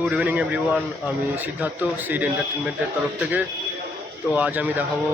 Good evening everyone, আমি Siddharth seed এন্টারটেনমেন্টের তরফ থেকে। তো আজ আমি দেখাবো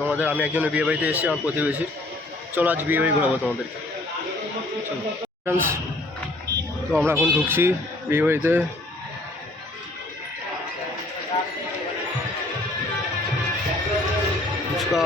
তোমাদের, আমি একজনের বিয়ে বাড়িতে এসেছি, আমার প্রতিবেশী। চলো আজ বিয়ে বাড়ি ঘোরাবো তোমাদেরকে। তো আমরা এখন ঢুকছি বিয়ে বাড়িতে। ফুচকা,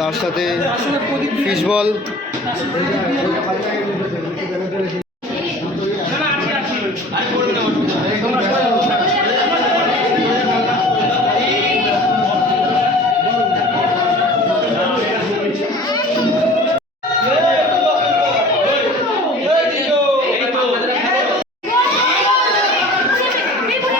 তার সাথে ফিশ বল,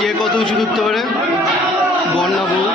কে কত উঁচু উঠতে পারে, বন্যা বউ।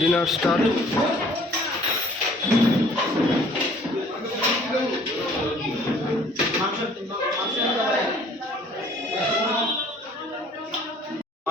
Dinner start.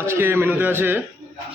আজকে মেনুতে আছে,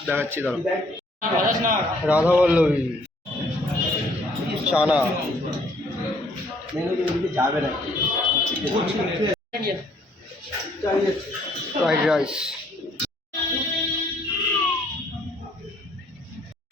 দেখাচ্ছি দাঁড়া, রাধা বল্লভী, চানা, যাবে না, ফ্রাইড রাইস,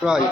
ফ্রাই,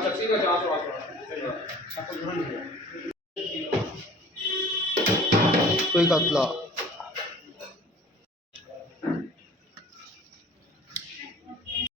দই কাতলা,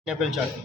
অ্যাপেল চাটনি,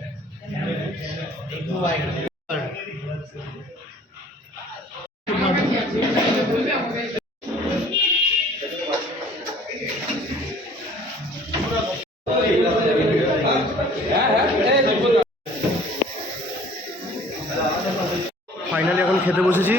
ফাইনালি এখন খেতে বসেছি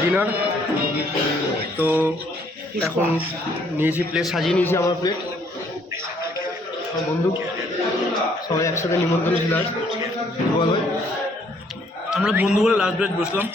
ডিনার। তো এখন নিয়েছি প্লেট, সাজিয়ে নিয়েছি আমার প্লেট। আমার বন্ধু সবাই একসাথে নিমন্ত্রণ ছিল আজ। বল ভাই, আমরা বন্ধু বলে লাস্ট ব্যাচ বসলাম,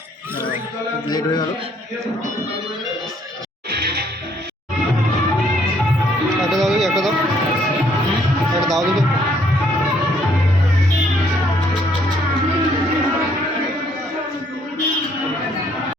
লেট হয়ে গেল।